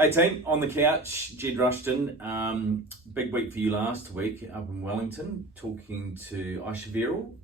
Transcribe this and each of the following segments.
Hey team, on the couch, Ged Rushton. Big week for you last week up in Wellington, talking to Aisha Verrill,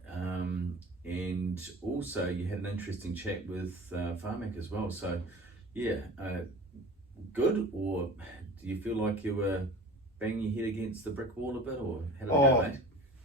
and also you had an interesting chat with Farmac as well. So, yeah, good, or do you feel like you were banging your head against the brick wall a bit, or how did it go, mate?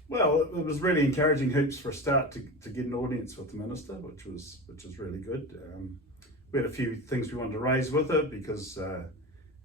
Well, it was really encouraging hoops for a start to get an audience with the Minister, which was really good. We had a few things we wanted to raise with her because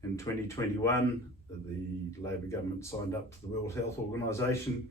in 2021, the Labor government signed up to the World Health Organization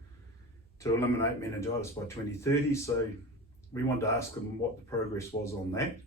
to eliminate meningitis by 2030. So we wanted to ask them what the progress was on that.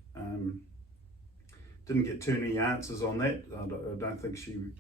Didn't get too many answers on that. I don't think she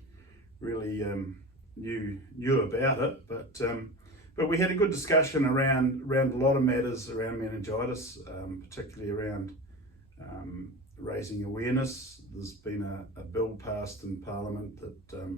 really knew about it, but we had a good discussion around a lot of matters around meningitis, particularly around raising awareness. There's been a bill passed in Parliament that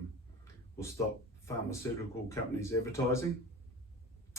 will stop pharmaceutical companies advertising.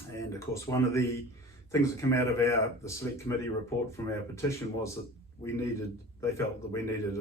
And of course, one of the things that came out of the Select Committee report from our petition was that they felt that we needed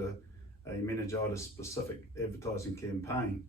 a meningitis specific advertising campaign.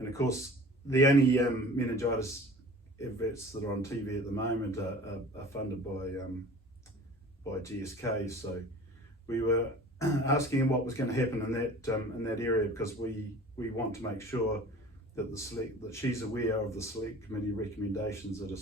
And of course, the only meningitis adverts that are on TV at the moment are funded by GSK. So we were asking him what was going to happen in that area, because we want to make sure that she's aware of the Select Committee recommendations that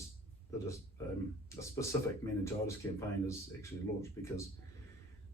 a specific meningitis campaign is actually launched, because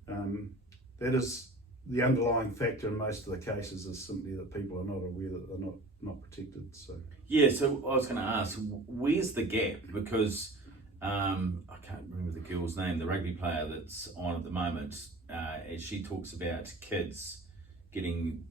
that is the underlying factor in most of the cases, is simply that people are not aware that they're not protected. So I was going to ask, where's the gap? Because I can't remember the girl's name, the rugby player that's on at the moment, as she talks about kids getting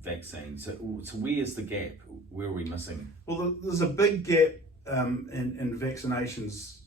vaccines. So where's the gap? Where are we missing? Well, there's a big gap in vaccinations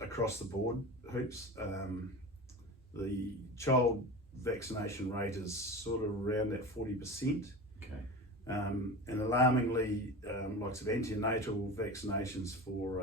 across the board, Hoops. The child vaccination rate is sort of around that 40%. Okay. And alarmingly, lots of antenatal vaccinations for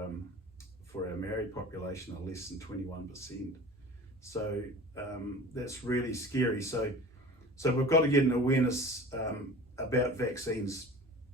our married population are less than 21%. So that's really scary. So we've got to get an awareness about vaccines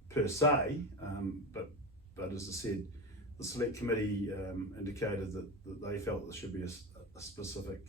per se, but as I said, the Select Committee indicated that they felt there should be a specific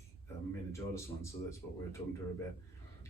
meningitis one. So that's what we were talking to her about.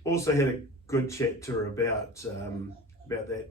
Also had a good chat to her about that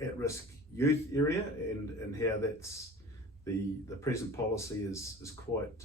at-risk youth area and how that's the present policy is quite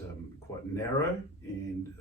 narrow and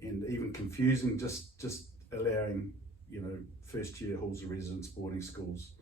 even confusing, just allowing first year halls of residence boarding schools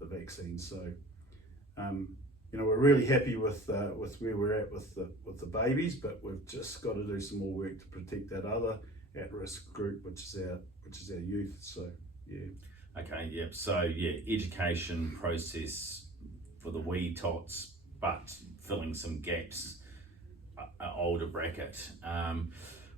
the vaccine. So we're really happy with where we're at with the babies, but we've just got to do some more work to protect that other at-risk group, which is our youth. So yeah. Okay, yep. So yeah, education process for the wee tots, but filling some gaps, older bracket.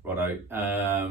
Righto. How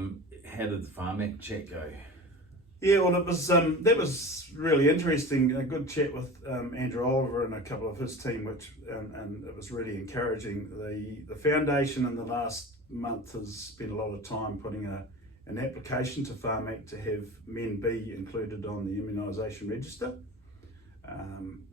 did the Farmac chat go? Yeah, well, it was that was really interesting. A good chat with Andrew Oliver and a couple of his team, and it was really encouraging. The foundation in the last month has spent a lot of time putting an application to Farmac to have men be included on the immunisation register.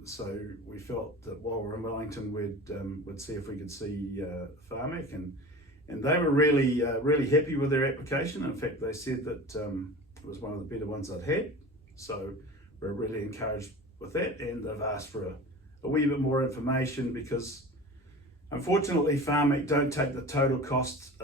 So we felt that while we're in Wellington, we'd see if we could see Farmac, and they were really happy with their application. In fact, they said that it was one of the better ones I'd had. So we're really encouraged with that, and they've asked for a wee bit more information, because unfortunately Farmac don't take the total cost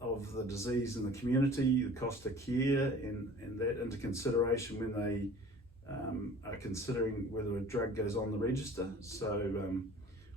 of the disease in the community, the cost of care, and that into consideration when they are considering whether a drug goes on the register. So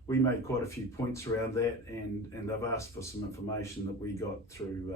we made quite a few points around that, and they've asked for some information that we got through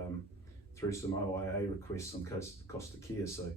some OIA requests on cost of care. So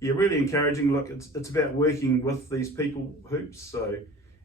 yeah, really encouraging. Look, it's about working with these people, Hoops, so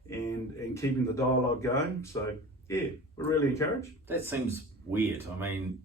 and keeping the dialogue going. So yeah, we're really encouraged. That seems weird. I mean,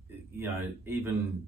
even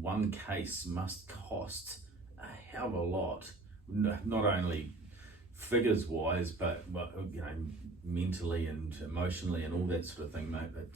one case must cost a hell of a lot, not only figures wise, but mentally and emotionally and all that sort of thing, mate. But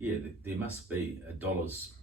there must be a dollars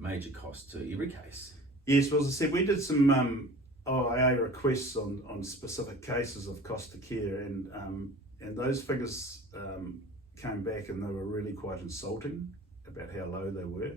major cost to every case. Yes, well, as I said, we did some OIA requests on specific cases of cost of care, and those figures came back and they were really quite insulting about how low they were.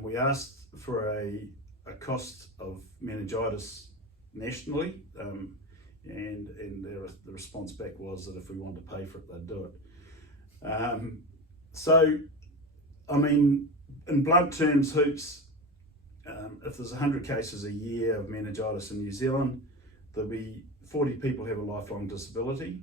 We asked for a cost of meningitis nationally, and the response back was that if we wanted to pay for it, they'd do it. So, I mean, in blunt terms, Hoops, if there's 100 cases a year of meningitis in New Zealand, there'll be 40 people who have a lifelong disability.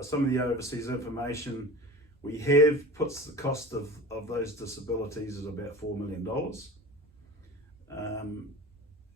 Some of the overseas information we have puts the cost of those disabilities at about $4 million.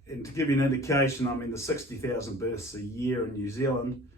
And to give you an indication, I mean, the 60,000 births a year in New Zealand,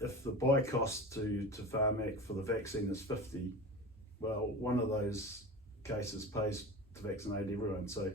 if the buy cost to Pharmac for the vaccine is 50, well, one of those cases pays to vaccinate everyone. So,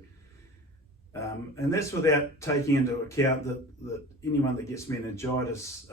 and that's without taking into account that anyone that gets meningitis,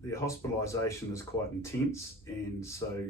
their hospitalisation is quite intense, and so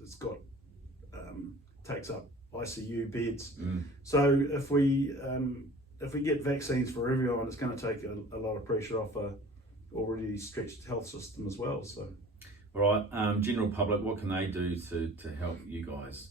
it's got takes up ICU beds. So if we get vaccines for everyone, it's going to take a lot of pressure off a already stretched health system as well. So, all right, general public, what can they do to help you guys?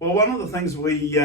Well, one of the things we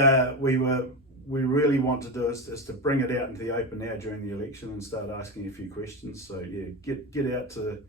really want to do is to bring it out into the open now during the election and start asking a few questions. So yeah, get out to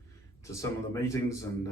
some of the meetings and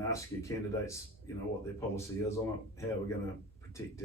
ask your candidates, you know, what their policy is on it, how we're going to protect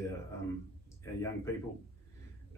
our young people,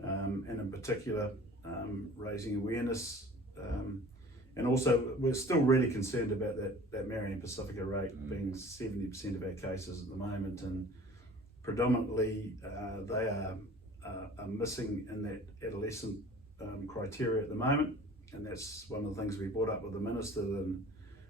and in particular raising awareness. And also, we're still really concerned about that Marion Pacifica rate being 70% of our cases at the moment, and predominantly they are missing in that adolescent criteria at the moment, and that's one of the things we brought up with the minister. And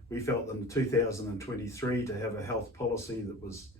we felt in 2023 to have a health policy that was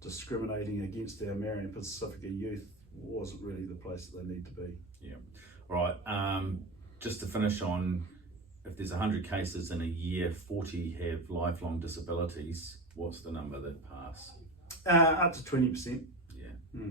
discriminating against our Marion Pacifica youth wasn't really the place that they need to be. Yeah. All right. Just to finish on, if there's 100 cases in a year, 40 have lifelong disabilities. What's the number that pass? Up to 20%. Yeah.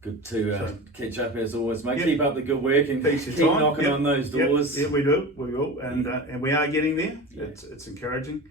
Good to catch up as always, mate. Yep. Keep up the good work and keep knocking on those doors. Yeah, we will, and we are getting there. Yeah. It's encouraging.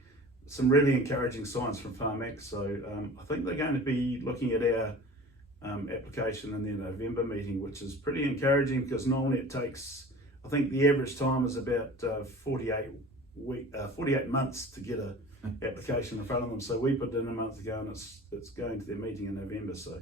Some really encouraging signs from Pharmac. So I think they're going to be looking at our application in their November meeting, which is pretty encouraging because normally it takes, I think the average time is about 48 months to get a application in front of them. So we put it in a month ago, and it's going to their meeting in November. So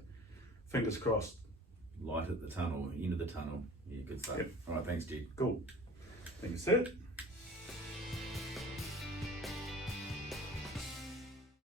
fingers crossed. Light at the tunnel, end of the tunnel. Yeah, good stuff. Yep. All right, thanks, Ged. Cool. Thank you, sir.